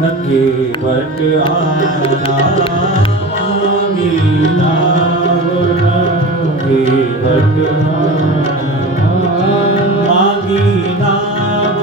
न केवट आना मांगी नाव न केवट आना मांगी नाव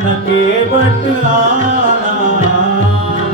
न केवट आना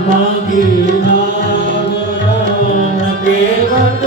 मांगी नाव न केवट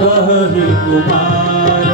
कहि कुमार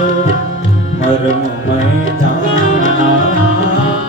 मर्म मैं जाना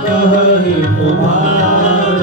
कहि कुमार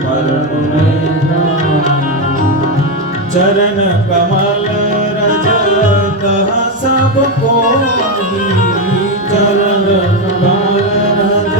मर्म मैं जाना चरण कमल रज कह सब कोहि चरण कमल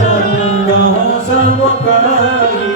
रज कह सब कोहि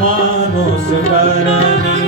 मानुष करनी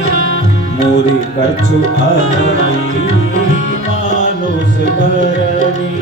मोरी कछु आई मानुष करनी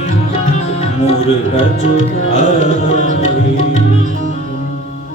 मोर कछु आई।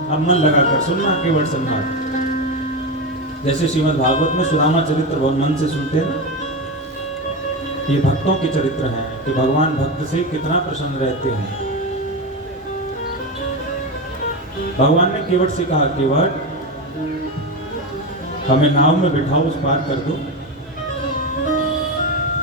अब मन लगाकर सुनना केवट संवाद। जैसे श्रीमद् भागवत में सुदामा चरित्र बहुत मन से सुनते हैं। ये भक्तों के चरित्र हैं कि भगवान भक्त से कितना प्रसन्न रहते हैं। भगवान ने केवट से कहा, केवट हमें नाव में बिठाओ, उस पार कर दो।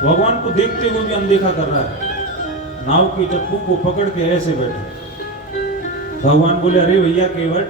भगवान को देखते हुए भी अनदेखा कर रहा है। नाव की चप्पू को पकड़ के ऐसे बैठे। भगवान बोले, अरे भैया केवट,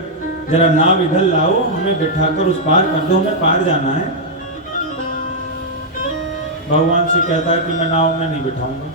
जरा नाव इधर लाओ, हमें बिठाकर उस पार कर दो, हमें पार जाना है। भगवान से कहता है कि मैं नाव में नहीं बिठाऊंगा।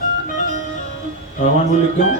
भगवान बोले, क्यों?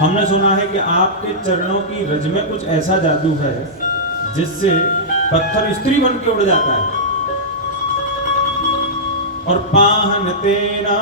हमने सुना है कि आपके चरणों की रज में कुछ ऐसा जादू है जिससे पत्थर स्त्री बन के उड़ जाता है, और पाहन तेरा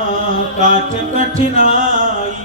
काट कठिनाई।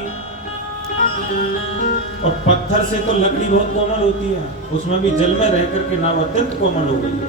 और पत्थर से तो लकड़ी बहुत कोमल होती है, उसमें भी जल में रह करके नाव अत्यंत कोमल हो गई है।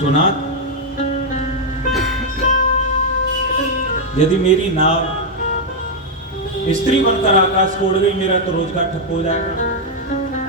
सुना, यदि मेरी नाव स्त्री बनकर आकाश को उड़ गई, मेरा तो रोजगार ठप हो जाएगा।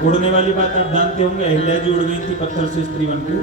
उड़ने वाली बात आप जानते होंगे, अहिल्या जी उड़ गई थी पत्थर से स्त्री बनकर,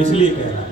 इसलिए कह रहा है।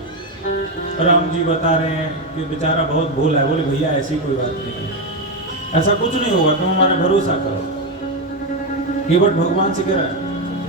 राम जी बता रहे हैं कि बेचारा बहुत भोला है। बोले, भैया ऐसी कोई बात नहीं है, ऐसा कुछ नहीं होगा, तुम हमारा भरोसा करो। केवट भगवान से कह रहा है,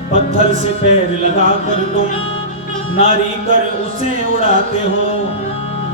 पत्थर से पैर लगाकर तुम नारी कर उसे उड़ाते हो,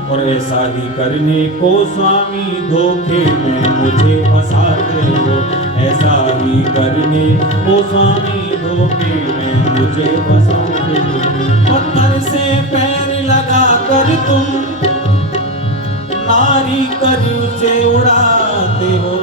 और ऐसा ही करने को स्वामी धोखे में मुझे फंसाते हो। ऐसा ही करने को स्वामी धोखे में मुझे फंसाते हो। पत्थर से पैर लगाकर तुम नारी कर उसे उड़ाते हो,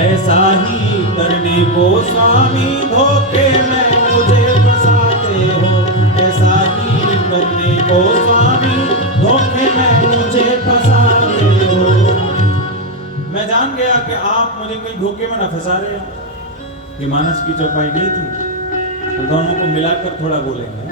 ऐसा ही करने को स्वामी धोखे में मुझे फंसाते हो। ऐसा ही करने को स्वामी धोखे में मुझे फंसाते हो। मैं जान गया कि आप मुझे कहीं धोखे में न फंसा रहे हो। ये मानस की चौपाई नहीं थी, तो दोनों को मिलाकर थोड़ा बोलेंगे।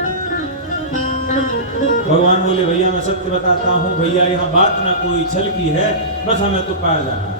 भगवान बोले, भैया मैं सत्य बताता हूँ, भैया यहाँ बात ना कोई छल की है, बस हमें तो पार जाना है।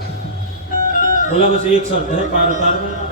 बोला, बस एक शर्त है, पार उतार दूंगा।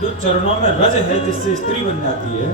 जो चरणों में रज है जिससे स्त्री बन जाती है,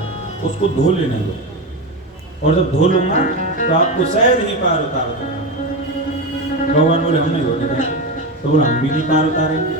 उसको धो लेने दो, और जब धो लूंगा तो आपको शायद ही पार उतार दूंगा। भगवान बोले, हम नहीं धोने देंगे। तो बोला, हम भी नहीं पार उतारेंगे।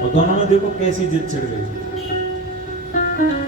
और दोनों में देखो कैसी जिद छिड़ गई।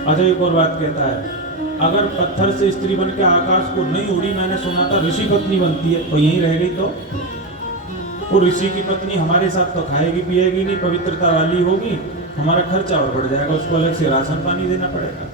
अच्छा, एक और बात कहता है, अगर पत्थर से स्त्री बन के आकाश को नहीं उड़ी, मैंने सुना था ऋषि पत्नी बनती है, और यहीं रह गई तो वो ऋषि की पत्नी हमारे साथ तो खाएगी पिएगी नहीं, पवित्रता वाली होगी, हमारा खर्चा और बढ़ जाएगा, उसको अलग से राशन पानी देना पड़ेगा।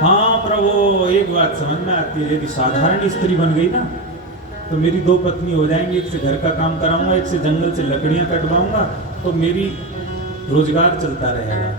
हाँ, पर वो एक बात समझ में आती है, यदि साधारण स्त्री बन गई ना, तो मेरी दो पत्नी हो जाएंगी, एक से घर का काम कराऊंगा, एक से जंगल से लकड़ियां कटवाऊंगा, तो मेरी रोजगार चलता रहेगा।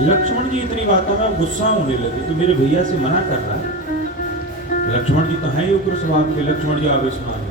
लक्ष्मण जी इतनी बातों में गुस्सा होने लगे, तो मेरे भैया से मना कर रहा है। लक्ष्मण जी तो हैं उग्र स्वभाव के, लक्ष्मण जी आवेशमान है।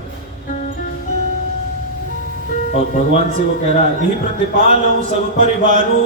और भगवान से वो कह रहा है, यही प्रतिपालऊ सब परिवारू,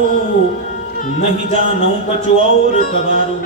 नहीं जानू कछु और कबारू।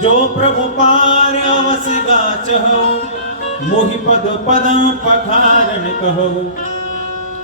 जो प्रभु पार अवस गाच हो, मोहि पद पदम पखारन कहो।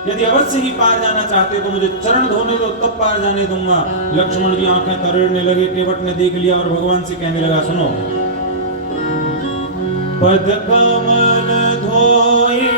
यदि अवश्य ही पार जाना चाहते तो मुझे चरण धोने दो, तब पार जाने दूंगा। लक्ष्मण जी आंखें तरेड़ने लगे। केवट ने देख लिया और भगवान से कहने लगा, सुनो, पद कमल धोई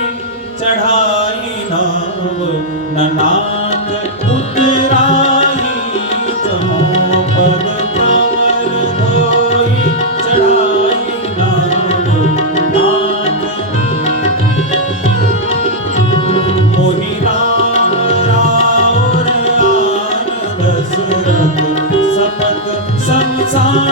चढ़ाई नाव, ननाथ उत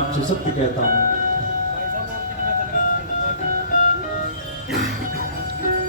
आपसे सत्य कहता हूं,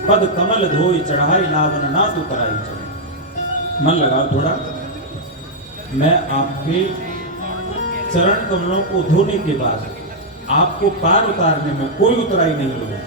पद कमल धोई चढ़ाई लावन ना तो कराई चढ़े। मन लगाओ थोड़ा। मैं आपके चरण कमलों को धोने के बाद आपको पार उतारने में कोई उतराई नहीं लूंगा,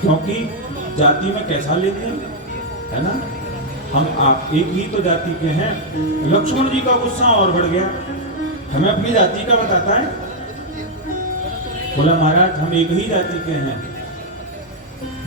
क्योंकि जाति में कैसा लेते हैं, है ना? हम आप एक ही तो जाति के हैं। लक्ष्मण जी का गुस्सा और बढ़ गया, हमें अपनी जाति का बताता है। बोला महाराज हम एक ही जाति के हैं,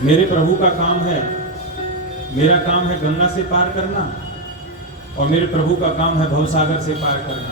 मेरे प्रभु का काम है, मेरा काम है गंगा से पार करना और मेरे प्रभु का काम है भवसागर से पार करना।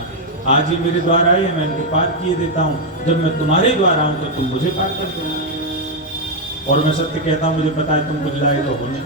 आज ये मेरे द्वार आए हैं, मैं इनको पार किए देता हूं। जब मैं तुम्हारे द्वार आऊं तो तुम मुझे पार कर दो। और मैं सत्य कहता हूं, मुझे पता है तुम कुछ लाए तो हो नहीं,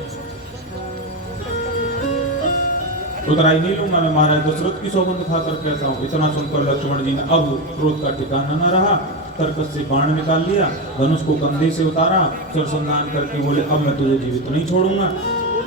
उतराई नहीं लूंगा मैं। महाराज दशरथ की सौगंध खाकर कहता हूं। इतना सुनकर लक्ष्मण जी ने अब क्रोध का ठिकाना न रहा, तर्कस से बाण निकाल लिया, धनुष को कंधे से उतारा, सरसंधान करके बोले अब मैं तुझे जीवित नहीं छोड़ूंगा।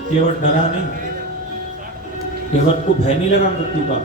केवट डरा नहीं, केवट को भय नहीं लगा मृत्यु का।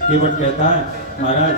केवट कहता है महाराज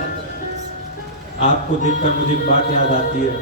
आपको देखकर मुझे एक बात याद आती है।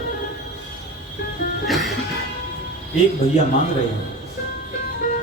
एक भैया मांग रहे हैं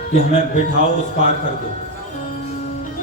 कि हमें बैठाओ उस पार कर दो,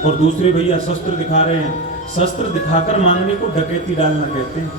और दूसरे भैया शस्त्र दिखा रहे हैं। शस्त्र दिखाकर मांगने को डकैती डालना कहते हैं,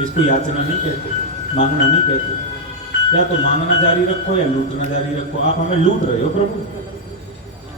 इसको याचना नहीं कहते, मांगना नहीं कहते। या तो मांगना जारी रखो या लूटना जारी रखो। आप हमें लूट रहे हो प्रभु।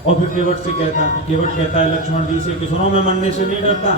और फिर केवट कहता है लक्ष्मण जी से कि सुनो मैं मरने से नहीं डरता।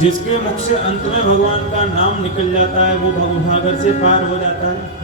जिसके मुख से अंत में भगवान का नाम निकल जाता है वो भवसागर से पार हो जाता है।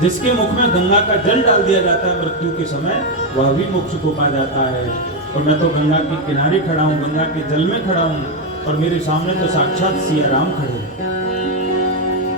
जिसके मुख में गंगा का जल डाल दिया जाता है मृत्यु के समय, वह भी मोक्ष को पा जाता है। और मैं तो गंगा के किनारे खड़ा हूँ, गंगा के जल में खड़ा हूँ, और मेरे सामने तो साक्षात सिया राम खड़े,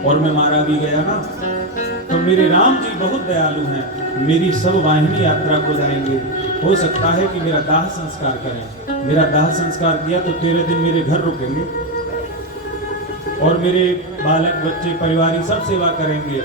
और मैं मारा भी गया ना तो मेरे राम जी बहुत दयालु हैं, मेरी सब वाहिनी यात्रा को जाएंगे। हो सकता है कि मेरा दाह संस्कार करें। मेरा दाह संस्कार किया तो 13 दिन मेरे घर रुकेंगे, और मेरे बालक बच्चे परिवारी सब सेवा करेंगे,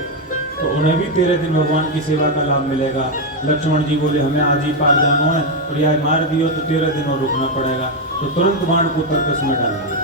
तो उन्हें भी 13 दिन भगवान की सेवा का लाभ मिलेगा। लक्ष्मण जी बोले हमें आज ही पार जाना है, और यह मार दियो तो 13 दिन और रुकना पड़ेगा। तो तुरंत बाण को तर्कस में डाल दिया।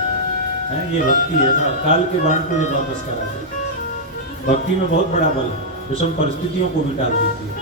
ये भक्ति है, काल के बाण को जो वापस करा दे। भक्ति में बहुत बड़ा बल है, विषम परिस्थितियों को भी टाल देती है।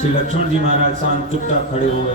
श्री लक्ष्मण जी महाराज शांत चुपचाप खड़े हुए,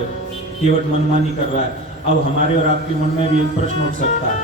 केवट मनमानी कर रहा है। अब हमारे और आपके मन में भी एक प्रश्न उठ सकता है।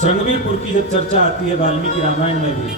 श्रृंगवीरपुर की जब चर्चा आती है वाल्मीकि रामायण में भी,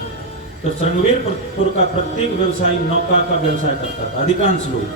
तो श्रृंगवीरपुर का प्रत्येक व्यवसायी नौका का व्यवसाय करता था, अधिकांश लोग।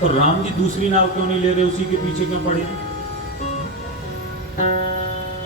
तो राम जी दूसरी नाव क्यों नहीं ले रहे, उसी के पीछे क्यों पड़े?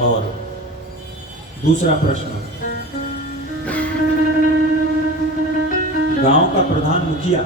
और दूसरा प्रश्न, गांव का प्रधान मुखिया,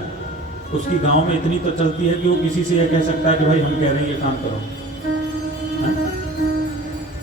उसकी गांव में इतनी तो चलती है कि वो किसी से यह कह सकता है कि भाई हम कह रहे हैं ये काम करो।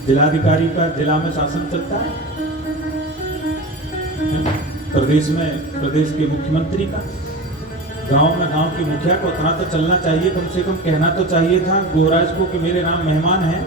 जिलाधिकारी का जिला में शासन चलता है, प्रदेश में प्रदेश के मुख्यमंत्री का, गांव में गांव के मुखिया को उतना तो चलना चाहिए, कम से कम कहना तो चाहिए था गोराज को कि मेरे राम मेहमान हैं,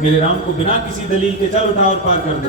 मेरे राम को बिना किसी दलील के चल उठा और पार कर दे।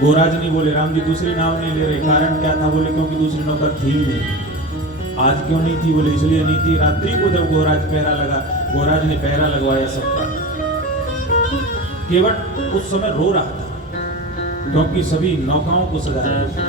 गोराज नहीं बोले, राम जी दूसरी नाव नहीं ले रहे। कारण क्या था? बोले क्योंकि दूसरी नौका थी नहीं। आज क्यों नहीं थी? बोले इसलिए नहीं थी, रात्रि को जब गोराज पहरा लगा, गोराज ने पहरा लगवाया सबका। केवट उस समय रो रहा था क्योंकि सभी नौकाओं को सजा रहे थे।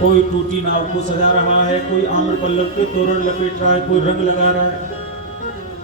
कोई टूटी नाव को सजा रहा है, कोई आम्र पल्लव के तोरण लपेट रहा है, कोई रंग लगा रहा है,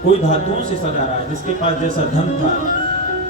कोई धातुओं से सजा रहा है, जिसके पास जैसा धन था।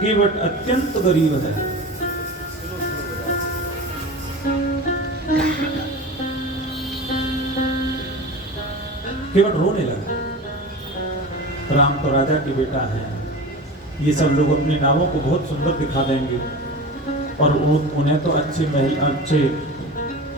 केवट अत्यंत गरीब है। केवट रोने लगा। राम तो राजा के बेटा है, ये सब लोग अपनी नावों को बहुत सुंदर दिखा देंगे, और उन्हें तो अच्छे महल, अच्छे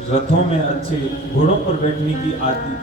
रथों में, अच्छे घोड़ों पर बैठने की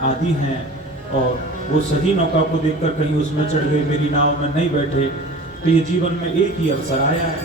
आदि हैं, और वो सही नौका को देखकर कहीं उसमें चढ़ गए, मेरी नाव में नहीं बैठे। तो ये जीवन में एक ही अवसर आया है,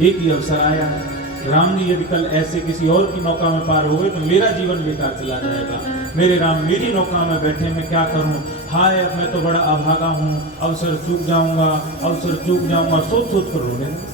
एक ही अवसर आया है। राम जी यदि कल ऐसे किसी और की नौका में पार हो गए तो मेरा जीवन बेकार चला जाएगा। मेरे राम मेरी नौका में बैठे, मैं क्या करूं? हाय अब मैं तो बड़ा अभागा हूं, अवसर चूक जाऊंगा, अवसर चूक जाऊंगा, सोच सोच कर रोने लगे।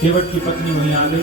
केवट की पत्नी वहीं आ गई।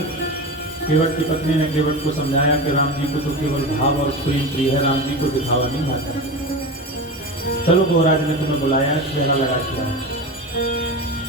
केवट की पत्नी ने केवट को समझाया कि राम जी को तो केवल भाव और प्रेम प्रिय है, राम जी को दिखावा नहीं आता। चलो गोराज ने तुम्हें बुलाया, पहरा लगा दिया।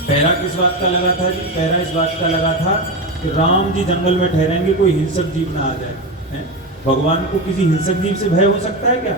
पहरा किस बात का लगा था जी? पहरा इस बात का लगा था कि राम जी जंगल में ठहरेंगे, कोई हिंसक जीव ना आ जाए। हैं? भगवान को किसी हिंसक जीव से भय हो सकता है क्या?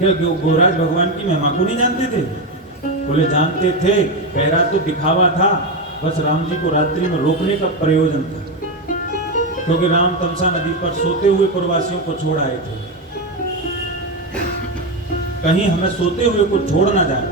क्या गोराज भगवान की महिमा को नहीं जानते थे? बोले जानते थे, पहरा तो दिखावा था, बस राम जी को रात्रि में रोकने का प्रयोजन था। क्योंकि राम तमसा नदी पर सोते हुए प्रवासियों को छोड़ आए थे, कहीं हमें सोते हुए को छोड़ ना जाए,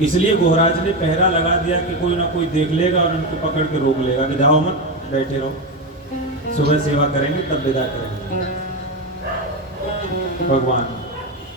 इसलिए गोहराज ने पहरा लगा दिया कि कोई ना कोई देख लेगा और उनको पकड़ के रोक लेगा कि जाओ मत, बैठे रहो, सुबह सेवा करेंगे तब विदा करेंगे। भगवान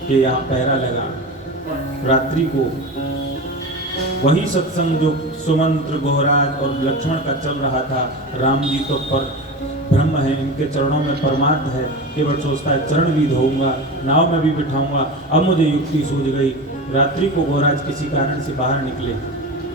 के यहाँ पहरा लगा रात्रि को। वही सत्संग जो सुमंत्र, गोहराज और लक्ष्मण का चल रहा था। राम जी तो पर ब्रह्म है, इनके चरणों में परमार्थ है, केवल सोचता है चरण भी धोऊंगा, नाव में भी बिठाऊंगा। अब मुझे युक्ति सूझ गई। रात्रि को गोहराज किसी कारण से बाहर निकले,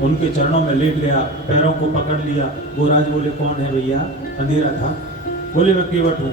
उनके चरणों में लेट गया, पैरों को पकड़ लिया। गोहराज बोले कौन है भैया? अंधेरा था। बोले मैं केवट हूँ,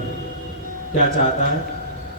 क्या चाहता है?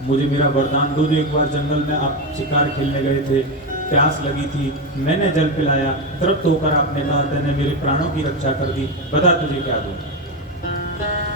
मुझे मेरा वरदान दो। एक बार जंगल में आप शिकार खेलने गए थे, प्यास लगी थी, मैंने जल पिलाया, तृप्त होकर आपने कहा तेने मेरे प्राणों की रक्षा कर दी, बता तुझे क्या दूं?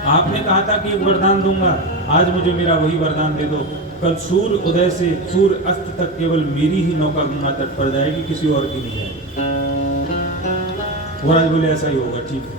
आपने कहा था कि एक वरदान दूंगा, आज मुझे मेरा वही वरदान दे दो। कल सूर्य उदय से सूर्य अस्त तक केवल मेरी ही नौका गंगा तट पर जाएगी, किसी और की नहीं जाएगी। गोहराज बोले ऐसा ही होगा, ठीक है,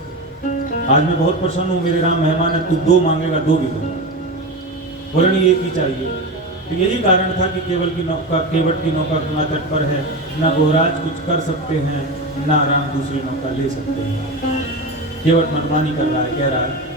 आज मैं बहुत प्रसन्न हूँ, मेरे राम मेहमान है, तू दो मांगेगा दो भी दूंगा। बोले नहीं एक ही चाहिए। तो यही कारण था कि केवट की नौका गंगा तट पर है, ना गोहराज कुछ कर सकते हैं, ना राम दूसरी नौका ले सकते हैं। केवट मनमानी कर रहा है, कह रहा है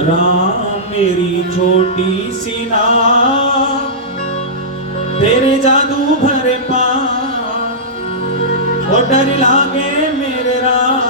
राम मेरी छोटी सी नाव, तेरे जादू भरे पाँव, और डर लागे मेरे राम,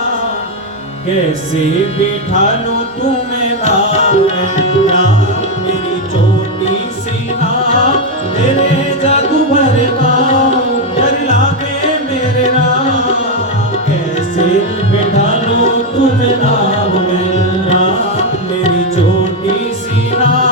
कैसे बिठा लूं तुम्हें नाव में। राम मेरी छोटी सी नाव, तेरे जादू भरे पाँव, डर लागे मेरे राम, कैसे बिठा लूं तुम्हें नाव में। राम मेरी छोटी सी नाव।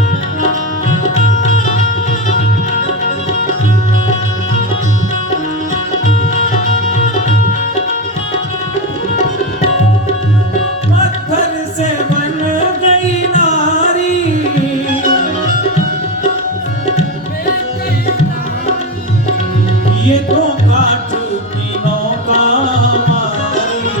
ये तो काठ की नौका हमारी,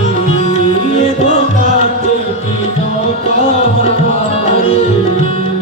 ये तो काठ की नौका हमारी,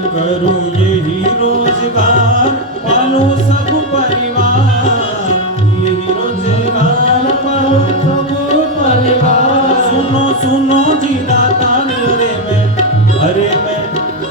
करूँ यही रोजगार, पालो सब परिवार, यही रोजगार, पालो सब परिवार। सुनो सुनो जी दाता,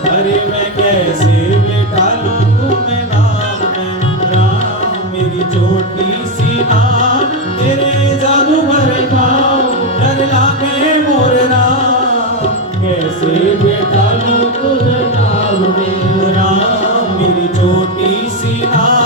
अरे मैं कैसे बिठा लूं तुम्हें नाम में। राम मेरी छोटी सी नाव, तेरे जादू भरे पाँव, डर लागे मोरे राम, कैसे बिठा लूं तुम्हें नाम में। राम मेरी छोटी सी नाव।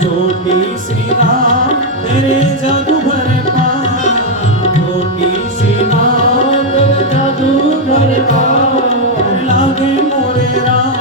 छोटी सी नाव, तेरे जादू भरे पाँव, छोटी सी नाव, तेरे जादू भरे पाँव, लागे मोरे राम,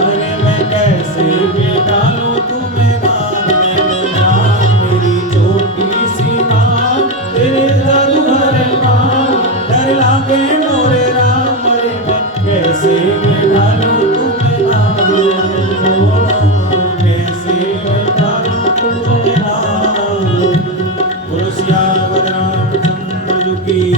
अरे मैं कैसे बिठा लूं तुम्हें नाम में। राम मेरी छोटी सी नाव, तेरे जादू भरे पाँव, डर लागे मोरे राम, अरे मैं कैसे बिठा लूं तुम्हें नाम में।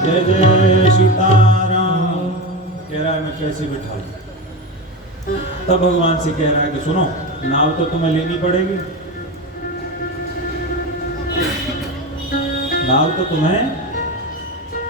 जय जय सीताराम। कह रहा है मैं कैसे बिठा लूं? तब भगवान से कह रहा है कि सुनो, नाव तो तुम्हें लेनी पड़ेगी, नाव तो तुम्हें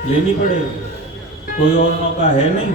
लेनी पड़ेगी, कोई और नौका है नहीं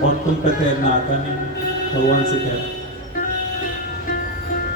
और तुम पे तैरना आता नहीं। भगवान से कह,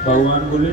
भगवान बोले,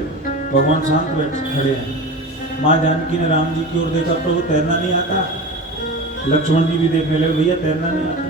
भगवान शांत बैठ खड़े हैं। माँ जानकी ने राम जी की ओर देखा, प्रभु तैरना नहीं आता। लक्ष्मण जी भी देखने लगे, भैया तैरना नहीं आता।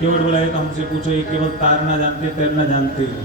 केवट बोला, तो हमसे पूछो, ये केवल तारना जानते, तैरना जानते हैं।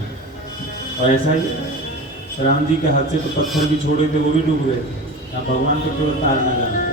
और ऐसा ही राम जी के हाथ से तो पत्थर भी छोड़े थे, वो भी डूब गए। भगवान तो केवल तारना जानते,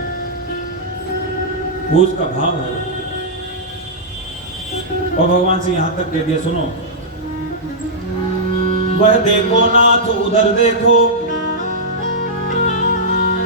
वो उसका भाव है। और भगवान से यहां तक कह दिया, सुनो, वह देखो नाथ उधर देखो,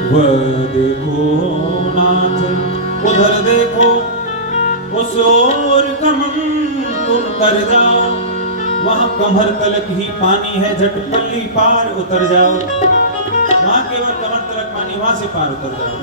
वह देखो नाथ उधर देखो, उस ओर कमर तुम कर जाओ, वहां कमर तलक ही पानी है, झट पल्ली पार उतर जाओ। वहां केवल कमर तलक पानी, वहां से पार उतर जाओ।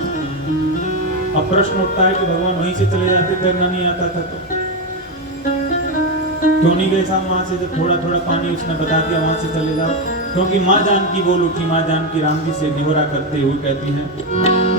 अब प्रश्न उठता है कि भगवान वहीं से चले जाते, तैरना नहीं आता था तो क्यों नहीं गए साहब वहां से? जब थोड़ा थोड़ा पानी उसने बता दिया, वहां से चले जाओ। क्योंकि माँ जानकी बोल उठी, माँ जानकी राम जी से निहोरा करते हुए कहती हैं,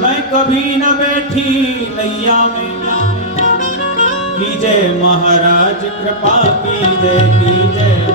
मैं कभी न बैठी नैया में, कीजय महाराज कृपा कीजय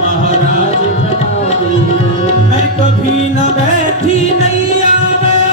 महाराज कृपा कीजय। मैं कभी न बैठी नैया में,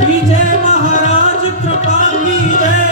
कीजय महाराज कृपा कीजय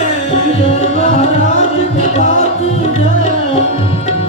महाराज कृपा कीजय।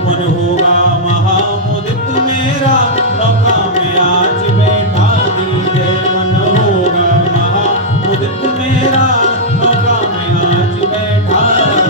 मन होगा महामुदित मेरा, नौका में आज बैठा दीजिए। मन होगा महामुदित मेरा, नौका में आज बैठा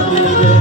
दीजिए।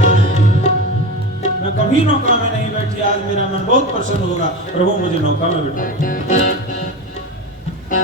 मैं कभी नौका में नहीं बैठी, आज मेरा मन बहुत प्रसन्न होगा, प्रभु मुझे नौका में बैठा।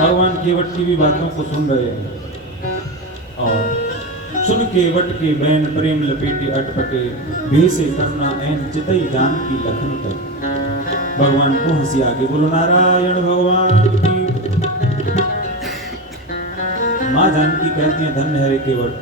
भगवान केवट की भी बातों को सुन रहे हैं और सुन केवट के बैन प्रेम लपेटे अटपटे, भेसे करना ऐन चितई जानकी लखन तक। भगवान को हंसी आगे, बोलो नारायण भगवान की। माँ जानकी कहती है, धन्य है रे केवट,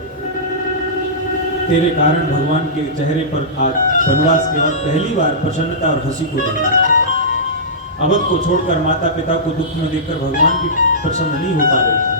तेरे कारण भगवान के चेहरे पर आज वनवास के बाद पहली बार प्रसन्नता और हंसी को देखा। अवध को छोड़कर माता पिता को दुख में देखकर भगवान की प्रसन्न नहीं हो पा रही थी।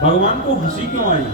भगवान को हंसी क्यों आई?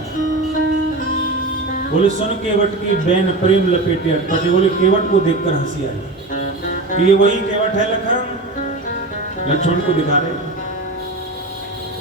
बोले सुन केवट की बैन प्रेम लपेटे अटपटे, बोले केवट को देखकर हंसी आई। ये वही केवट है लखन, लक्ष्मण को दिखा रहे,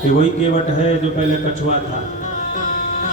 ये वही केवट है जो पहले कछुआ था।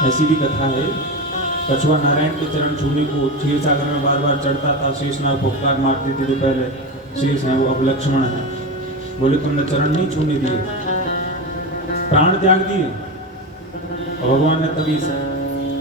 ऐसी भी कथा है, कछुआ नारायण के चरण छूने को क्षीर सागर में बार बार चढ़ता था, शेषनाग उपकार मारती थी, जो पहले शेष है वो अब लक्ष्मण है। बोले तुमने चरण नहीं छूने दिए, प्राण त्याग दिए। भगवान ने तभी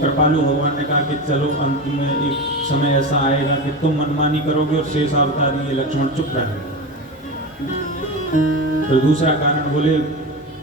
कृपालु भगवान ने कहा कि चलो अंत में एक समय ऐसा आएगा कि तुम मनमानी करोगे और शेष अवतारी ये लक्ष्मण चुप रहे। तो दूसरा कारण बोले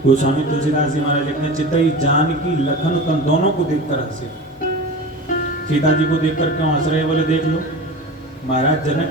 गोस्वामी तुलसीदास जी महाराज लिखते हैं, चितई जानकी लखन तुम दोनों को देखकर हंसे। सीता जी को देखकर क्यों हंस रहे? बोले देख लो, महाराज जनक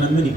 नंदिनी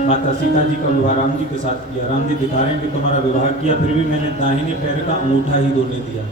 माता सीता जी का विवाह राम जी के साथ किया। राम जी दिखा रहे हैं कि तुम्हारा विवाह किया, फिर भी मैंने दाहिने पैर का अंगूठा ही धोने दिया।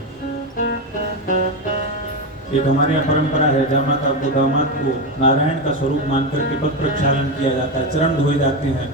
एक हमारे यहाँ परंपरा है, जहाँ माता को दामाद को नारायण का स्वरूप मान करके पद प्रक्षालन किया जाता है, चरण धोए जाते हैं।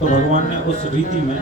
तो भगवान ने उस रीति में,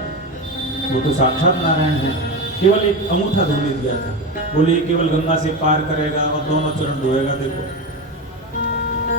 वो तो साक्षात नारायण है, केवल एक अंगूठा धोने दिया था। बोले केवल गंगा से पार करेगा और दोनों चरण धोएगा। देखो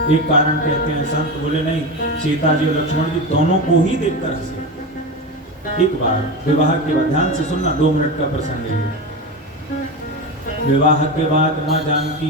एक कारण कहते हैं संत, बोले नहीं, सीता जी और लक्ष्मण जी दोनों को ही देखकर हंसे। एक बार विवाह के बाद, ध्यान से सुनना, 2 मिनट का प्रसंग है। विवाह के बाद माँ जानकी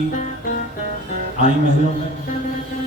आई महलों में।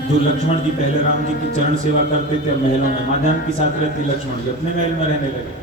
जो लक्ष्मण जी पहले राम जी की चरण सेवा करते थे, महलों में माँ जानकी साथ रहती, लक्ष्मण जी अपने महल में रहने लगे।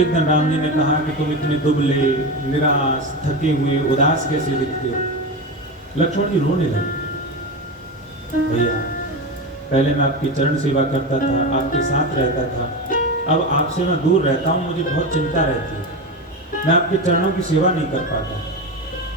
एक दिन राम जी ने कहा कि तुम इतने दुबले, निराश, थके हुए, उदास कैसे दिखते हो? लक्ष्मण जी रोने लगे। भैया पहले मैं आपकी चरण सेवा करता था, आपके साथ रहता था, अब आपसे मैं दूर रहता हूँ, मुझे बहुत चिंता रहती है, मैं आपके चरणों की सेवा नहीं कर पाता।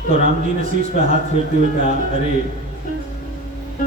तो राम जी ने शीश पे हाथ फेरते हुए कहा, अरे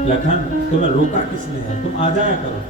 लखन, तुम्हें रोका किसने है, तुम आ जाया करो।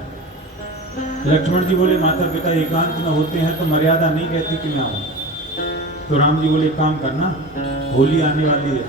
लक्ष्मण जी बोले, माता पिता एकांत में होते हैं तो मर्यादा नहीं कहती कि मैं आऊँ। तो राम जी बोले, काम करना, होली आने वाली है,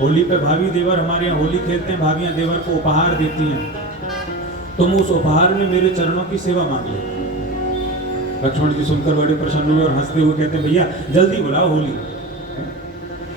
होली पे भाभी देवर हमारे यहाँ होली खेलते हैं, भाभियां देवर को उपहार देती हैं, तुम उस उपहार में मेरे चरणों की सेवा मांग ले। लक्ष्मण जी सुनकर बड़े प्रसन्न हुए और हंसते हुए कहते हैं भैया जल्दी बुलाओ होली।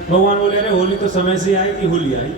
भगवान बोले अरे होली तो समय से आएगी, होली आई।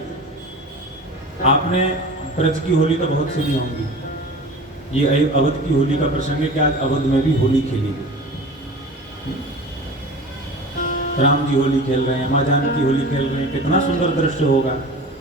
आपने ब्रज की होली तो बहुत सुनी होंगी, ये अवध की होली का प्रसंग है कि आज अवध में भी होली खेली गई। राम जी होली खेल रहे हैं, माँ जानकी होली खेल रहे हैं, कितना सुंदर दृश्य होगा।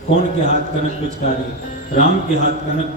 कौन के हाथ कनक पिचकारी, राम के हाथ कनक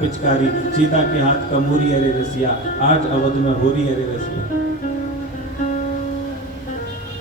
पिचकारी, सीता के हाथ कमोरी अरे रसिया, आज अवध में होली अरे रसिया।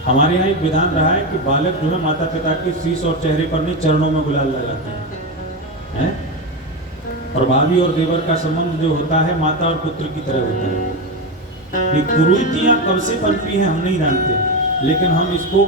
हमारे यहाँ एक विधान रहा है कि बालक जो है माता पिता के शीश और चेहरे पर नहीं चरणों में गुलाल लगाते हैं। और भाभी और देवर का संबंध जो होता है माता और पुत्र की तरह होता है। ये कुरीतियां कब से पनपी हैं हम नहीं जानते, लेकिन हम इसको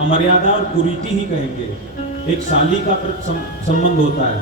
अमर्यादा और कुरीति ही कहेंगे। एक साली का संबंध होता है?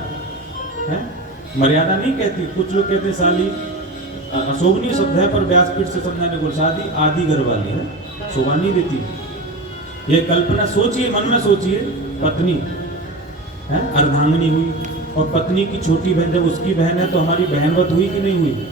मर्यादा नहीं कहती, कुछ लोग कहते साली शोभनीय शब्द है पर व्यासपीठ से समझाने को शादी आदि घर वाली है, शोभा नहीं देती। ये कल्पना सोचिए, मन में सोचिए, पत्नी है अर्धांगिनी हुई और पत्नी की छोटी बहन जब उसकी बहन है तो हमारी बहनवत हुई कि नहीं हुई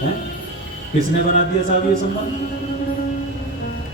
है? किसने बना दिया साहब ये संबंध?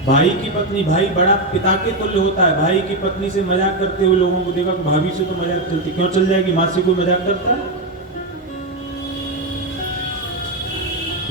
भाई की पत्नी, भाई बड़ा पिता के तुल्य होता है, भाई की पत्नी से मजाक करते हुए लोगों को देखा कि भाभी से तो मजाक चलती, क्यों चल जाएगी, माँ से कोई मजाक करता है?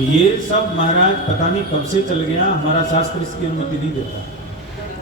ये सब महाराज पता नहीं कब से चल गया, हमारा शास्त्र इसकी अनुमति नहीं देता,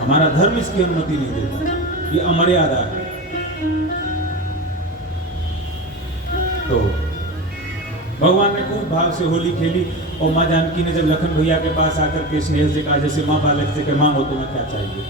हमारा धर्म इसकी अनुमति नहीं देता, ये अमर्यादा है। तो भगवान ने खूब भाव से होली खेली और माँ जानकी ने जब लखन भैया के पास आकर के स्नेह से कहा, जैसे माँ बालक से कि मांगो तुम्हें क्या चाहिए।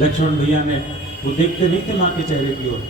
लक्ष्मण भैया ने, वो देखते नहीं थे माँ के चेहरे की ओर,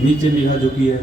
नीचे निगाह झुकी है,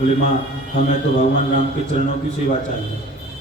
बोले माँ हमें तो भगवान राम के चरणों की सेवा चाहिए।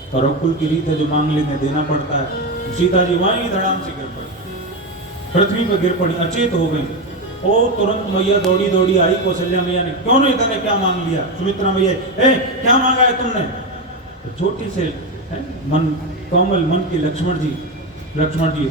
और रघुकुल की रीत है जो मांग लेने देना पड़ता है। सीता जी वहीं धड़ाम से गिर पड़ी, पृथ्वी पर गिर पड़ी, अचेत हो गई। ओ तुरंत मैया दौड़ी दौड़ी आई, कौशल्या मैया ने, क्यों नहीं तने क्या मांग लिया? सुमित्रा मैया, क्या मांगा है तुमने? तो छोटी से मन कोमल मन के लक्ष्मण जी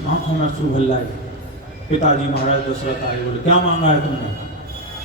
आंखों में अश्रु भर लाए। पिताजी महाराज दशरथ आए, बोले क्या मांगा है तुमने?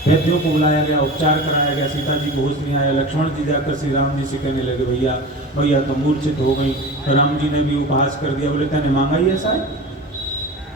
वैद्यों को बुलाया गया, उपचार कराया गया, सीता जी को होश नहीं आया। लक्ष्मण जी जाकर श्री राम जी से कहने लगे, भैया तो मूर्छित हो गई। राम जी ने भी उपहास कर दिया, बोले तने मांगा ही ऐसा है?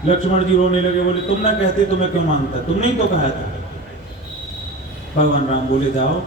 लक्ष्मण जी रोने लगे, बोले तुम ना कहते तो मैं क्यों मांगता, तुमने ही तो कहा था। भगवान राम बोले जाओ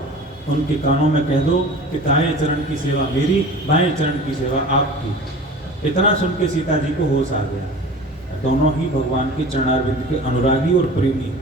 उनके कानों में कह दो कि दाएं चरण की सेवा मेरी, बाएं चरण की सेवा आपकी। इतना सुन के सीता जी को होश आ गया। दोनों ही भगवान के चरणारविंद के अनुरागी और प्रेमी।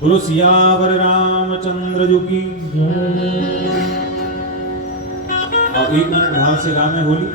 बोलो सियावर रामचंद्र जी की। और एक मिनट भाव से गाँव में होली।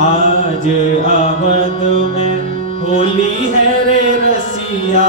आज अवध में होली है रे रसिया,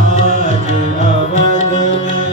आज अवध में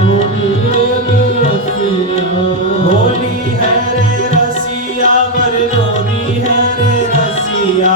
होली है रे रसिया, होली है रे रसिया, बरलोरी है रे रसिया,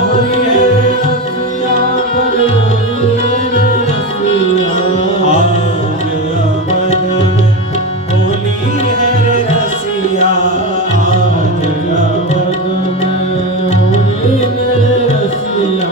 होली है रे रसिया, बरलोरी है रे रसिया। आज अवध में होली है रे रसिया, आज अवध में होली है रे रसिया।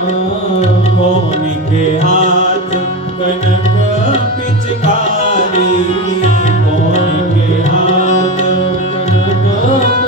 कौन के हाथ कनक पिचकारी, कौन के हाथ कनक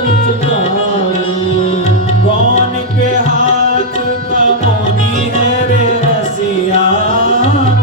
पिचकारी, कौन के हाथ कमोनी है रे रसिया,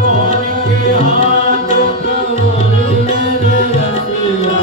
कौन के हाथ कमोनी है रे रसिया।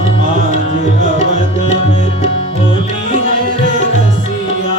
आज अवध में होली है रे रसिया,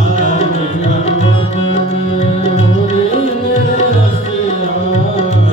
आज अवध में होली है रे रसिया।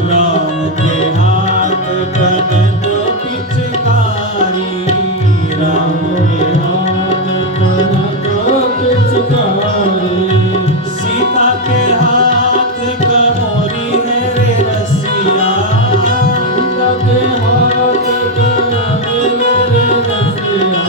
राम के हाथ कनक पिचकारी, राम के हाथ कनक पिचकारी, सीता के हाथ कमोरी है रे रसिया, सीता के हाथ कमोरी है रे रसिया।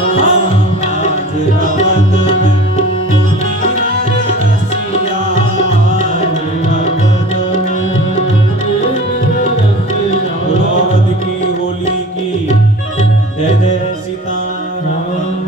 आज अवध में होली है रे रसिया, आज अवध में होली है रे रसिया। अवध की होली की जय जय सीताराम।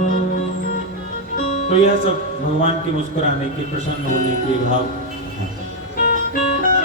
तो यह सब भगवान के मुस्कुराने के, प्रसन्न होने के भाव।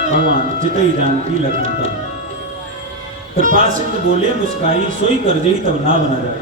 भगवान चितई जानकी लखन तब। कृपा सिंधु बोले मुस्काई, सोई कर जही तब ना बना जाए।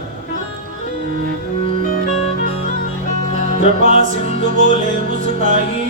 कृपा सिंधु बोले मुस्काई,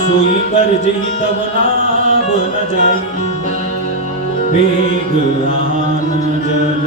सोई कर जही तब ना बना जाई। वेग आन जल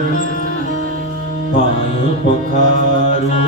पाय पखारो,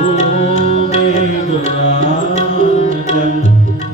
वेग आन जल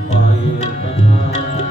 पाय पखारो।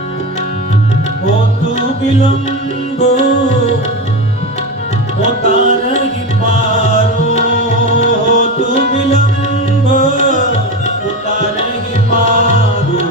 हो तू विलंब उतारहि पारो, हो तू विलंब उतारहि पारो।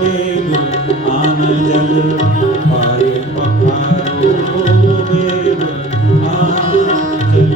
वेग आन जल पाय पखारो, वेग आन जल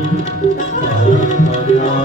पाय पखारो।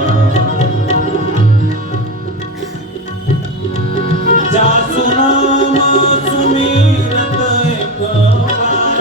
जासु नाम सुमिरत एक बार,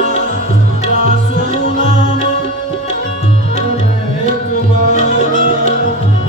जासु नाम एक बार।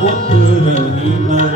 उतरहि नर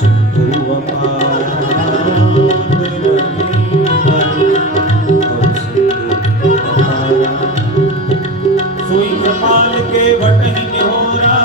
सिंधु अपार, उतरहि नर सिंधु अपार। सोई कृपाल के बटहि निहोरा,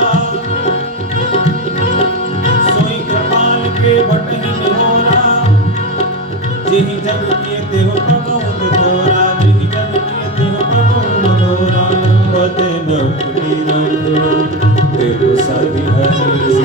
सोई कृपाल के बटहि निहोरा। जेहि जग किए तेहो प्रभु तोरा, जेहि जग किए तेहो प्रभु तोरा। पद नकुली रख देव सरि हरि,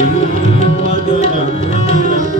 पद नकुली रख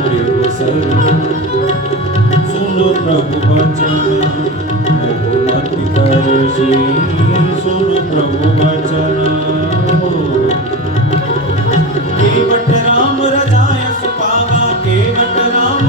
देव सरि। सुनो प्रभु वचन मोह मति करसी, सुनो प्रभु वचन मोह। केवट राम रजाय सुपावा, केवट राम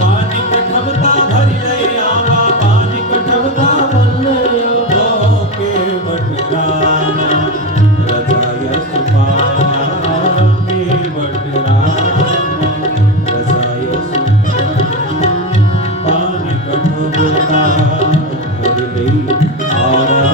पानी कठबता भरि लय आवा, पानी कठबता भरि लय आवा। केवट राम रजाय सुपावा, केवट राम रजाय सुपावा। पानी कठबता भरि लय आवा,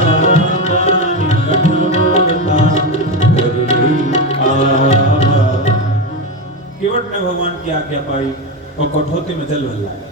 पानी कठबता भरि लय आवा। केवट ने भगवान की आज्ञा पाई और कठौते में जल भर लाया।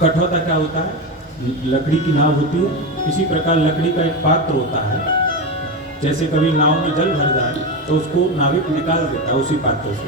कठौता क्या होता है? लकड़ी की नाव होती है। इसी प्रकार लकड़ी का एक पात्र होता है। जैसे कभी नाव में जल भर जाए तो उसको नाविक निकाल देता है उसी पात्र से।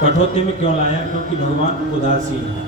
कठौते में क्यों लाया? क्योंकि भगवान उदासीन है,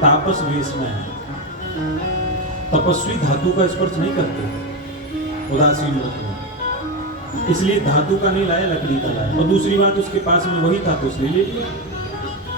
तापस वेश में है। तपस्वी धातु का स्पर्श नहीं करते, उदासीन होते हैं। इसलिए धातु का नहीं लाया, लकड़ी का लाया। और दूसरी बात, उसके पास में वही था तो उसने ले लिया।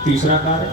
तीसरा कार्य,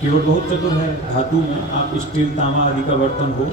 केवट बहुत चतुर है। धातु में आप स्टील, तांबा आदि का बर्तन हो,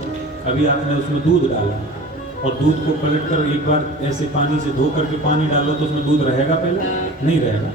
अभी आपने उसमें दूध डाला और दूध को पलट कर एक बार ऐसे पानी से धो करके पानी डालो तो उसमें दूध रहेगा? पहले नहीं रहेगा,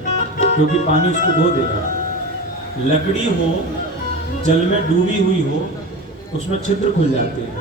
क्योंकि पानी उसको धो देगा। लकड़ी हो, जल में डूबी हुई हो, उसमें छिद्र खुल जाते हैं।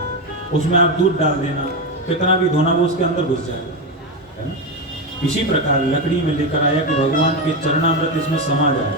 उसमें आप दूध डाल देना, कितना भी धोना वो उसके अंदर घुस जाएगा। इसी प्रकार लकड़ी में लेकर आया कि भगवान के चरणामृत इसमें समा जाए।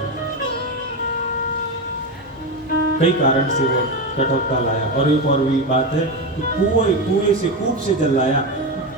कई कारण से वो कठौता लाया। और एक और भी बात है कि कुएं से, कूप से जल लाया।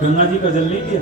गंगा जी का जल नहीं दिया।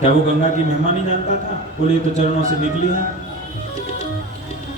क्या वो गंगा की महिमा नहीं जानता था? बोले तो चरणों से निकली है।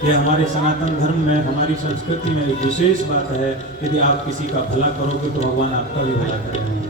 ये हमारे सनातन धर्म में, हमारी संस्कृति में एक विशेष बात है। यदि आप किसी का भला करोगे तो भगवान आपका भी भला करेंगे।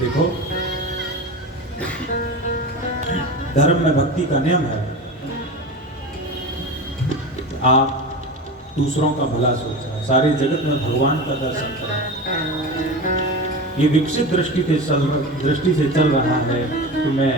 देखो, धर्म में भक्ति का नियम है, आप दूसरों का भला सोचना, सारे जगत में भगवान का दर्शन करना। ये विकसित दृष्टि से चल रहा है कि मैं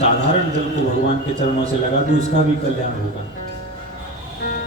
साधारण जल को भगवान के चरणों से लगा दूं, इसका भी कल्याण होगा।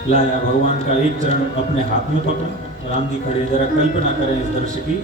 लाया भगवान का एक चरण अपने हाथ में पकड़ा। राम जी खड़े, जरा कल्पना करें इस दृश्य की।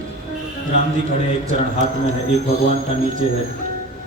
राम जी खड़े, एक चरण हाथ में है, एक भगवान का नीचे है।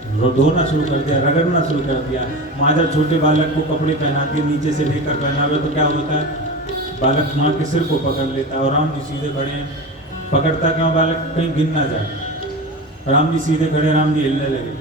धोना शुरू कर दिया, रगड़ना शुरू कर दिया। माँ जब छोटे बालक को कपड़े पहनाती है, नीचे से लेकर पहनावे तो क्या होता है? बालक माँ के सिर को पकड़ लेता है। और राम जी सीधे खड़े हैं, पकड़ता क्यों? बालक कहीं गिर ना जाए। राम जी सीधे खड़े, राम जी हिलने लगे।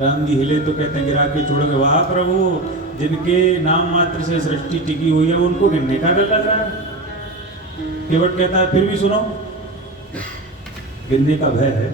राम जी हिले तो कहते हैं गिरा के छोड़ोगे? वाह प्रभु, जिनके नाम मात्र से सृष्टि टिकी हुई है उनको गिरने का डर लग रहा है। केवट कहता है फिर भी सुनो, गिरने का भय है,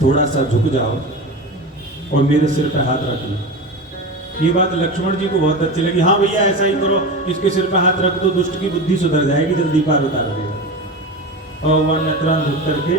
थोड़ा सा झुक जाओ और मेरे सिर पे हाथ रख लो। ये बात लक्ष्मण जी को बहुत अच्छी लगी। हाँ भैया ऐसा ही करो, इसके सिर पे हाथ रख दो, दुष्ट की बुद्धि सुधर जाएगी, जल्दी पार उतार देगा। और भगवान ने तुरंत झुक करके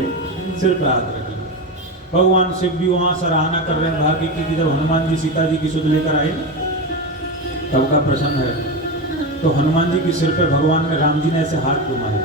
सिर पे हाथ रख दिया। भगवान शिव भी वहां सराहना कर रहे हैं भाग्य की कि जब हनुमान जी सीता जी की सुध लेकर आए तब का प्रसन्न है। तो हनुमान जी के सिर पे भगवान ने, राम जी ने ऐसे हाथ घुमाए,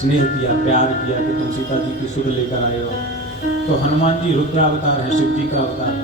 स्नेह किया, प्यार किया कि तुम सीता जी की सुध लेकर आए हो। तो हनुमान जी रुद्रावतार है, शिव जी का अवतार।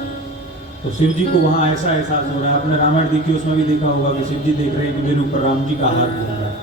तो शिव जी को वहाँ ऐसा एहसास हो रहा है, आपने रामायण देखी उसमें भी देखा होगा कि शिव जी देख रहे हैं कि मेरे ऊपर राम जी का हाथ घूम रहा है।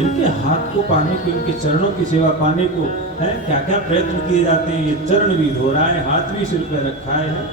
इनके हाथ को पाने को, इनके चरणों की सेवा पाने को है क्या क्या प्रयत्न किए जाते हैं। ये चरण भी धो रहा है, हाथ भी सिर पे रखा है,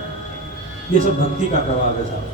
ये सब भक्ति का प्रभाव है साहब।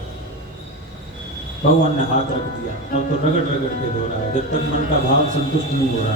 भगवान ने हाथ रख दिया, अब तो रगड़ रगड़ के धो रहा है, जब तक मन का भाव संतुष्ट नहीं हो रहा।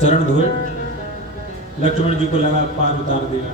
चरण धोए, लक्ष्मण जी को लगा पार उतार देगा,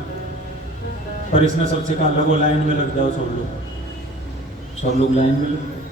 पर इसने सबसे कहा लगो लाइन में लग जाओ सब लोग लाइन में लग गए।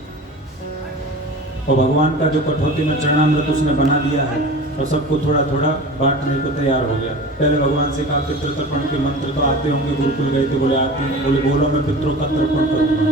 और भगवान का जो कठौती में चरणामृत उसने बना दिया है और सबको थोड़ा थोड़ा बांटने को तैयार हो गया। पहले भगवान से कहा पितृ तर्पण के मंत्र तो आते होंगे, गुरुकुल गए थे, बोले आते हैं, बोले बोलो मैं पितरों का तर्पण करूंगा।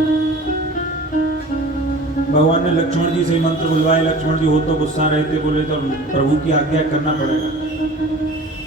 भगवान ने लक्ष्मण जी से ही मंत्र बुलवाए, लक्ष्मण जी हो तो गुस्सा रहे थे, बोले तो प्रभु की आज्ञा करना पड़ेगा।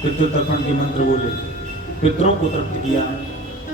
पितृ तर्पण के मंत्र बोले, पितरों को तृप्त किया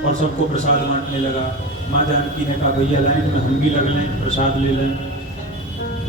और सबको प्रसाद बांटने लगा। माँ जानकी ने कहा भैया लाइन में हम भी लग लें, प्रसाद ले लें।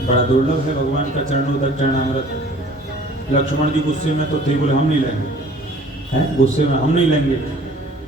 बड़ा दुर्लभ है भगवान का चरणोदक चरणामृत। लक्ष्मण जी गुस्से में तो थे, बोले हम नहीं लेंगे, हैं गुस्से में हम नहीं लेंगे।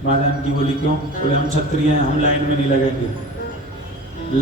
माँ जानकी बोली क्यों? बोले हम क्षत्रिय हैं, हम लाइन में नहीं लगेंगे।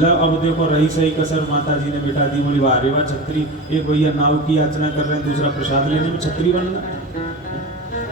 अब देखो रही सही कसर माता जी ने बिठा दी। बोली वाह रे वाह क्षत्रिय, एक भैया नाव की याचना कर रहे हैं, दूसरा प्रसाद लेने में क्षत्रिय बनना।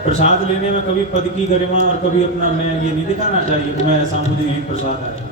प्रसाद लेने में कभी पद की गरिमा और कभी अपना मैं ये नहीं दिखाना चाहिए कि मैं ऐसा, मुझे यही प्रसाद आया।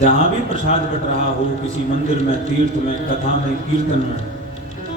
जहां भी प्रसाद बट रहा हो, किसी मंदिर में, तीर्थ में, कथा में, कीर्तन में,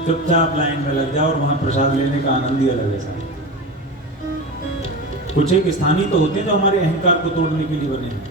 चुपचाप लाइन में लग जाओ और वहां प्रसाद लेने का आनंद ही अलग है। कुछ एक स्थानीय तो होते हैं जो हमारे अहंकार को तोड़ने के लिए बने हैं,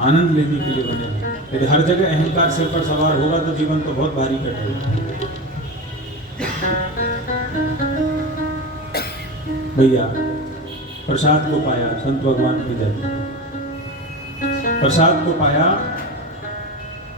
आनंद लेने के लिए बने हैं। यदि हर जगह अहंकार सिर पर सवार होगा तो जीवन तो बहुत भारी कटेगा। भैया प्रसाद को पाया, संत भगवान की जय। प्रसाद को पाया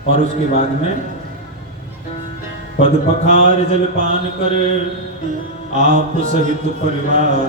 और उसके बाद में पद पखार जलपान कर आप सहित परिवार,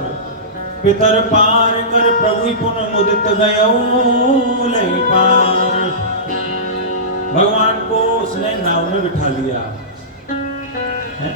पितर पार कर प्रभु पुन मुदित गयो लय पार। भगवान को उसने नाव में बिठा लिया है?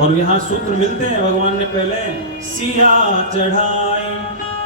और यहाँ सूत्र मिलते हैं। भगवान ने पहले सिया चढ़ाई,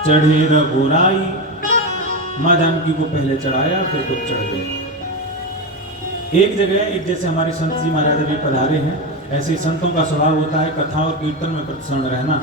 चढ़े रघुराई। माँ जानकी को पहले चढ़ाया, फिर खुद चढ़ गए। एक जगह, एक जैसे हमारे संत जी महाराज अभी पधारे हैं, ऐसे संतों का स्वभाव होता है कथा और कीर्तन में प्रसन्न रहना।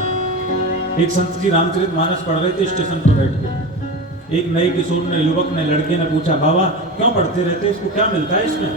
एक संत जी रामचरितमानस पढ़ रहे थे स्टेशन पर बैठ के। एक नए किशोर ने, युवक ने, लड़के ने पूछा बाबा क्यों पढ़ते रहते, इसको क्या मिलता है इसमें?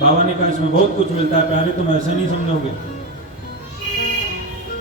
बाबा ने कहा इसमें बहुत कुछ मिलता है प्यारे, तुम ऐसा नहीं समझोगे।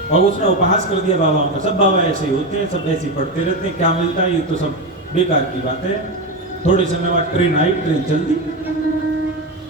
और उसने उपहास कर दिया बाबाओं का, सब बाबा ऐसे ही होते हैं, सब ऐसे ही पढ़ते रहते हैं, क्या मिलता है, ये तो सब बेकार की बात है। थोड़े समय बाद ट्रेन आई, ट्रेन चल दी,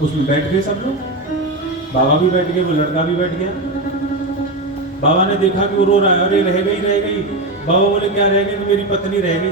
उसमें बैठ गए सब लोग, बाबा भी बैठ गए, वो लड़का भी बैठ गया। बाबा ने देखा कि वो रो रहा है, अरे रह गई। बाबा बोले क्या रह गई? कि मेरी पत्नी रह गई।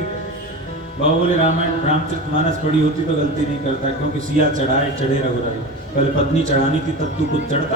बाबा बोले रामायण रामचरितमानस पढ़ी होती तो गलती नहीं करता, क्योंकि सिया चढ़ाए चढ़े रघुराई। पहले पत्नी चढ़ानी थी तब तू खुद चढ़ता।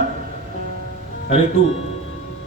अरे तू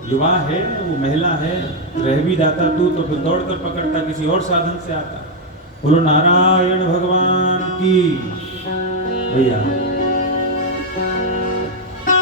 युवा है, वो महिला है, रह भी जाता तू तो फिर दौड़ कर पकड़ता, किसी और साधन से आता। बोलो नारायण भगवान की। भैया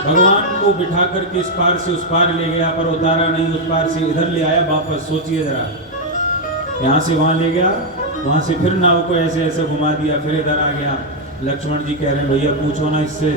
भगवान को बिठा करके इस पार से उस पार ले गया, पर उतारा नहीं, उस पार से इधर ले आया वापस। सोचिए जरा, यहाँ से वहां ले गया, वहां से फिर नाव को ऐसे ऐसे घुमा दिया, फिर इधर आ गया। लक्ष्मण जी कह रहे हैं भैया पूछो ना इससे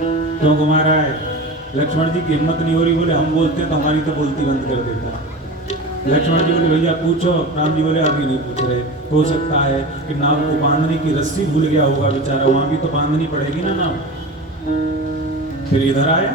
क्यों घुमा रहा है। लक्ष्मण जी की हिम्मत नहीं हो रही, बोले हम बोलते हैं तो हमारी तो बोलती बंद कर देता। लक्ष्मण जी बोले भैया पूछो। राम जी बोले अभी नहीं पूछ रहे, हो सकता है कि नाव को बांधने की रस्सी भूल गया होगा बेचारा, वहां भी तो बांधनी पड़ेगी ना नाव। फिर इधर आया,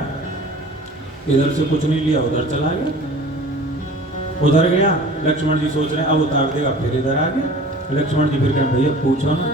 इधर से कुछ नहीं लिया, उधर चला गया। उधर गया, लक्ष्मण जी सोच रहे हैं अब उतार देगा, फिर इधर आ गया। लक्ष्मण जी फिर कहें भैया पूछो ना,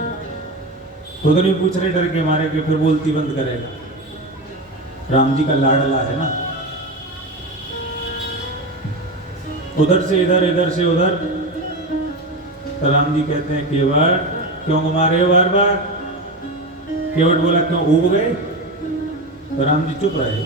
खुद नहीं पूछ रहे डर के मारे कि फिर बोलती बंद करेगा। राम जी का लाडला है ना। उधर से इधर, इधर से उधर। तो राम जी कहते हैं केवट क्यों घुमा रहे हो बार बार? केवट बोला क्यों उब गए? तो राम जी चुप रहे।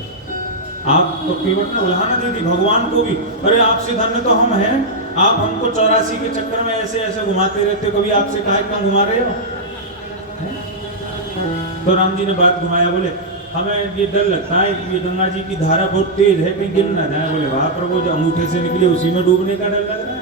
आप तो केवट ने उल्हाना दे दी भगवान को भी, अरे आपसे धन्य तो हम हैं, आप हमको 84 के चक्कर में ऐसे ऐसे घुमाते रहते हो, कभी आपसे कहा क्यों घुमा रहे हो? तो राम जी ने बात घुमाया, बोले हमें ये डर लगता है कि ये गंगा जी की धारा बहुत तेज है, कहीं गिर ना जाए। बोले वाह प्रभु, जो अंगूठे से निकले उसी में डूबने का डर लग रहा है।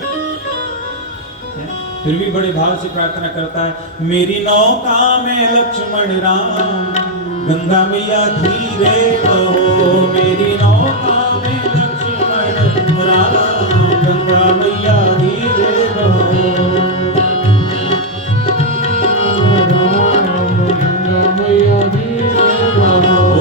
फिर भी बड़े भाव से प्रार्थना करता है, मेरी नौका में लक्ष्मण राम, गंगा मैया धीरे बहो। मेरी नौका में लक्ष्मण राम, गंगा मैया धीरे बहो।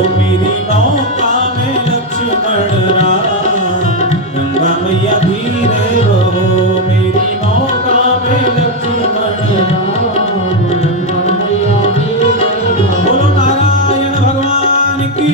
मेरी नौका में लक्ष्मण राम, गंगा मैया धीरे बहो। मेरी नौका में लक्ष्मण राम, गंगा मैया धीरे बहो। बोलो नारायण भगवान की।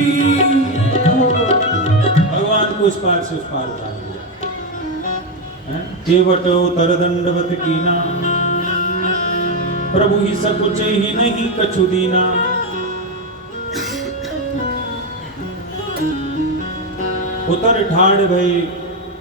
भगवान को उस पार से उस पार उतार दिया। केवट उतर दंडवत कीना, प्रभु ही सकुच ही नहीं कछु दीना। उतर ठाड़ भई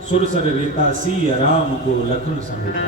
सुरसर रेता, सिया राम को लखन समेता।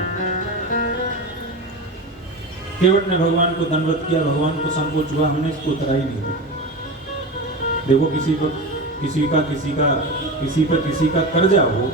केवट ने भगवान को दंडवत किया, भगवान को संकोच हुआ, हमने इसको उतरा ही नहीं। देखो किसी पर किसी का कर्जा हो,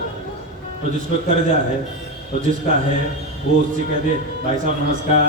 तो जिस पर कर्जा है और जिसका है वो उससे कह दे भाई साहब नमस्कार,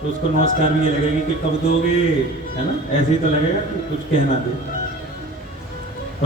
तो उसको नमस्कार भी ये लगेगी कि कब दोगे, है ना? ऐसे ही तो लगेगा कि कुछ कहना दे।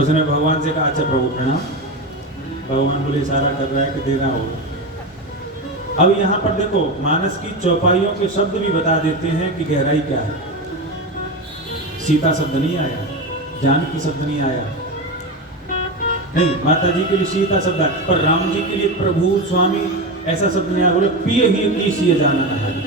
उसने भगवान से कहा अच्छा प्रभु प्रणाम। भगवान बोले इशारा कर रहा है कि देना होगा। अब यहाँ पर देखो मानस की चौपाइयों के शब्द भी बता देते हैं कि गहराई क्या है। सीता शब्द नहीं आया, जानकी शब्द नहीं आया, नहीं माता जी के लिए सीता शब्द आया, पर राम जी के लिए प्रभु स्वामी ऐसा शब्द नहीं आया। बोले पिय ही की जाना नहारी।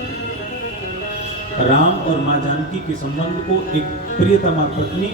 राम और माँ जानकी के संबंध को एक प्रियतमा पत्नी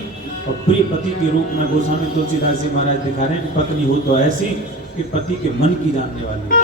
और प्रिय पति के रूप में गोस्वामी तुलसीदास जी महाराज दिखा रहे हैं कि पत्नी हो तो ऐसी कि पति के मन की जानने वाली है।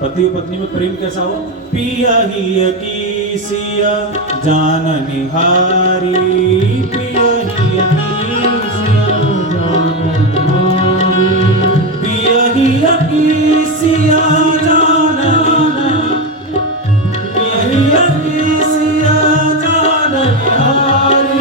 पति और पत्नी में प्रेम कैसा हो? पिया ही की सिया जान निहारी, पिया ही की सिया जान निहारी, पिया ही की सिया जान, पिया ही की सिया जान निहारी।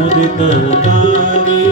मुदित उतारी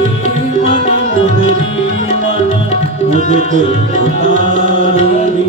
मन, मुदरी मन मुदित उतारी।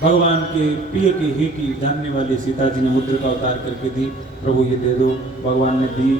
भगवान के प्रिय के हे की जानने वाली सीता जी ने मुद्रा का उतार करके दी, प्रभु ये दे दो। भगवान ने दी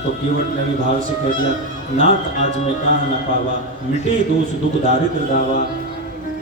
तो केवट ने भी भाव से कह दिया, नाथ आज मैं कहा न पावा, मिटे दोष दुख दारिद्र दावा।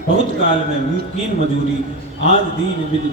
बहुत काल में कीन मजूरी, आज दीन विधि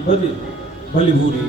बलि भूरी।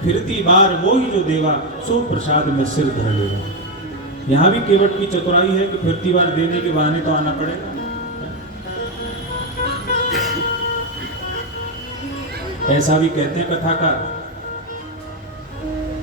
फिरती बार वो ही जो देवा, सो प्रसाद में सिर धर लेगा। यहाँ भी केवट की चतुराई है कि फिरती बार देने के बहाने तो आना पड़ेगा। ऐसा भी कहते हैं कथाकार,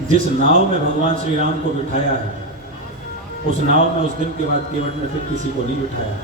जिस नाव में भगवान श्री राम को बिठाया है, उस नाव में उस दिन के बाद केवट ने फिर किसी को नहीं बिठाया।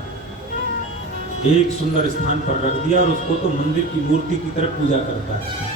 एक सुंदर स्थान पर रख दिया और उसको तो मंदिर की मूर्ति की तरफ पूजा करता है।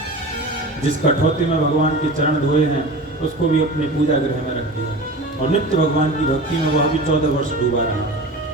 जिस कठौती में भगवान के चरण धोए हैं उसको भी अपने पूजा गृह में रख दिया और नित्य भगवान की भक्ति में वह भी 14 वर्ष डूबा रहा।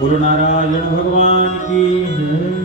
बोलो नारायण भगवान की।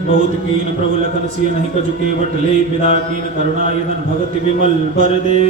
बहुत कीन प्रभु लखन सिय नहीं कछु केवट ले, विदा कीन करुणा यदन भगति विमल बर दे।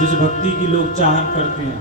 जिस भक्ति की लोग चाह करते हैं,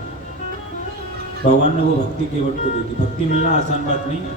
भगवान ने वो भक्ति केवट को दे दी। भक्ति मिलना आसान बात नहीं है,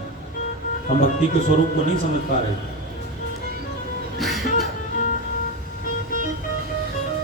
हम भक्ति के स्वरूप को नहीं समझ पा रहे।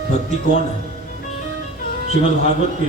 भक्ति कौन है? श्रीमद् भागवत के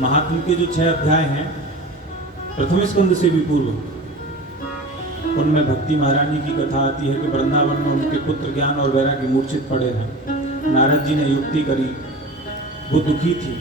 महात्म के जो 6 अध्याय हैं, प्रथम स्कंद से भी पूर्व, उनमें भक्ति महारानी की कथा आती है कि वृंदावन में उनके पुत्र ज्ञान और वैराग्य मूर्छित पड़े हैं। नारद जी ने युक्ति करी, वो दुखी थी।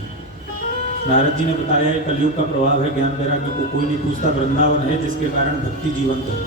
नारद जी ने बताया कलयुग का प्रभाव है, ज्ञान वैराग्य को कोई नहीं पूछता। वृंदावन है जिसके कारण भक्ति जीवंत है।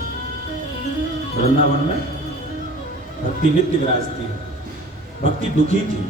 वृंदावन में भक्ति नित्य विराजती है। भक्ति दुखी थी।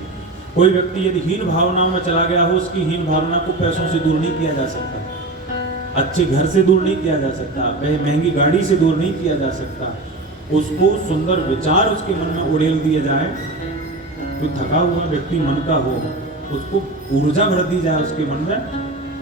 कोई व्यक्ति यदि हीन भावनाओं में चला गया हो, उसकी हीन भावना को पैसों से दूर नहीं किया जा सकता, अच्छे घर से दूर नहीं किया जा सकता, महंगी गाड़ी से दूर नहीं किया जा सकता। उसको सुंदर विचार उसके मन में उड़ेल दिए जाए। कोई थका हुआ व्यक्ति मन का हो, उसको ऊर्जा भर दी जाए उसके मन में,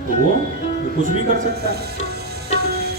तो वो कुछ भी कर सकता है।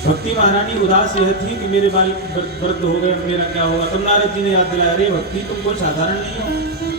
भक्ति महारानी उदास यह थी कि मेरे बाल वृद्ध हो गए, मेरा क्या होगा। तब नारद जी ने याद दिलाया, अरे भक्ति तुम कोई साधारण नहीं हो।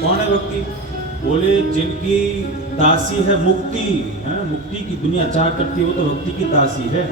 कौन है भक्ति? बोले जिनकी दासी है मुक्ति, है मुक्ति की दुनिया चाह करती है, वो तो भक्ति की दासी है।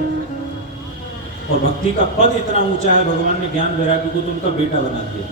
और भक्ति का पद इतना ऊंचा है, भगवान ने ज्ञान वैराग्य को तो उनका बेटा बना दिया।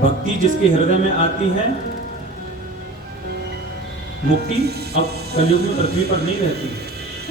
भक्ति जिसके हृदय में आती है, मुक्ति अब कलयुग में पृथ्वी पर नहीं रहती।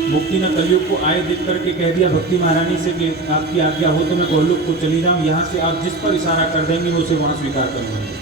मुक्ति ने कलयुग को आए देख करके कह दिया भक्ति महारानी से कि आपकी आज्ञा हो तो मैं गोलोक को चली जाऊं, यहाँ से आप जिस पर इशारा कर देंगे मैं उसे वहां स्वीकार कर लूंगी।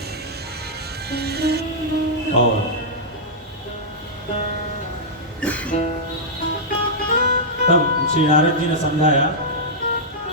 और तब श्री नारद जी ने समझाया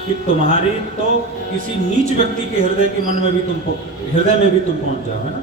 कि तुम्हारे तो किसी नीच व्यक्ति के हृदय के मन में भी तुम पहुंच जाओ, है ना।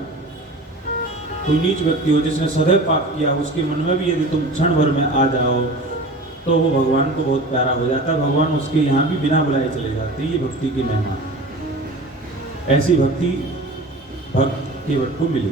कोई नीच व्यक्ति हो जिसने सदैव पाप किया, उसके मन में भी यदि तुम क्षण भर में आ जाओ तो वो भगवान को बहुत प्यारा हो जाता है। भगवान उसके यहाँ भी बिना बुलाए चले जाते। ये भक्ति की महिमा। ऐसी भक्ति भक्त केवट को मिली।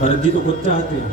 भरत जी तो खुद चाहते हैं।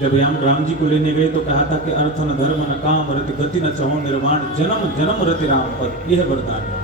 जब राम जी को लेने गए तो कहा था कि अर्थ न धर्म न काम रति गति न चहो निर्वाण, जन्म जन्म रति राम पद, यह वरदान है।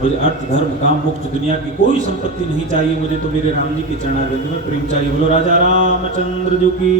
मुझे अर्थ धर्म काम मुक्त दुनिया की कोई संपत्ति नहीं चाहिए, मुझे तो मेरे राम जी के चरणारविंद में प्रेम चाहिए। बोलो राजा रामचंद्र जी की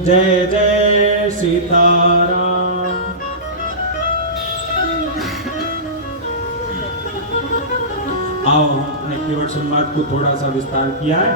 जय। जय सीताराम। आओ हमने केवट संवाद को थोड़ा सा विस्तार किया है,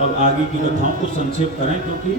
अब आगे की कथाओं को संक्षेप करें क्योंकि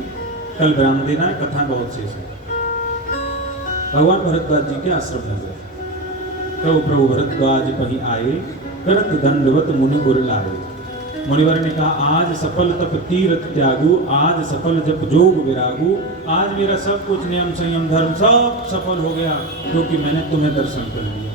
कल विराम देना है, कथा बहुत शेष है। भगवान भरद्वाज जी के आश्रम में गए। प्रभु भरद्वाज पही आए, करत दंडवत मुनि गुर लाए। मुनिवर ने कहा आज सफल तप तीरथ त्यागू, आज सफल जप जोग विरागू। आज मेरा सब कुछ नियम संयम धर्म सब सफल हो गया क्योंकि मैंने तुम्हें दर्शन कर लिया।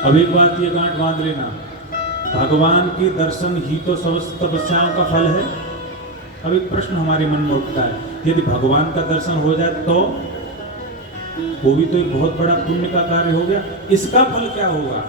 अब एक बात ये गांठ बांध लेना, भगवान के दर्शन ही तो समस्त तपस्याओं का फल है। अब एक प्रश्न हमारे मन में उठता है, यदि भगवान का दर्शन हो जाए तो वो भी तो एक बहुत बड़ा पुण्य का कार्य हो गया। इसका फल क्या होगा?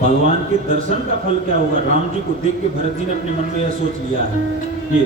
भगवान के दर्शन का फल क्या होगा? राम जी को देख के भरत जी ने अपने मन में यह सोच लिया है, ये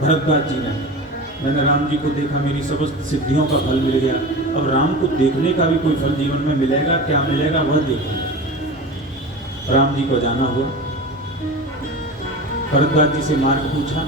भरद्वाज जी ने, मैंने राम जी को देखा, मेरी समस्त सिद्धियों का फल मिल गया। अब राम को देखने का भी कोई फल जीवन में मिलेगा, क्या मिलेगा वह देखेंगे। राम जी को जाना हुआ, भरद्वाज जी से मार्ग पूछा।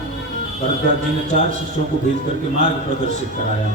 भरद्वाज जी ने 4 शिष्यों को भेज करके मार्ग प्रदर्शित कराया।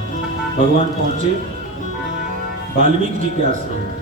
भगवान पहुंचे वाल्मीकि जी के आश्रम में,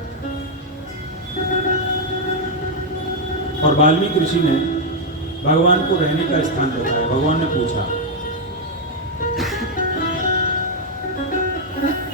और वाल्मीकि ऋषि ने भगवान को रहने का स्थान बताया। भगवान ने पूछा,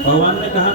भगवान ने कहा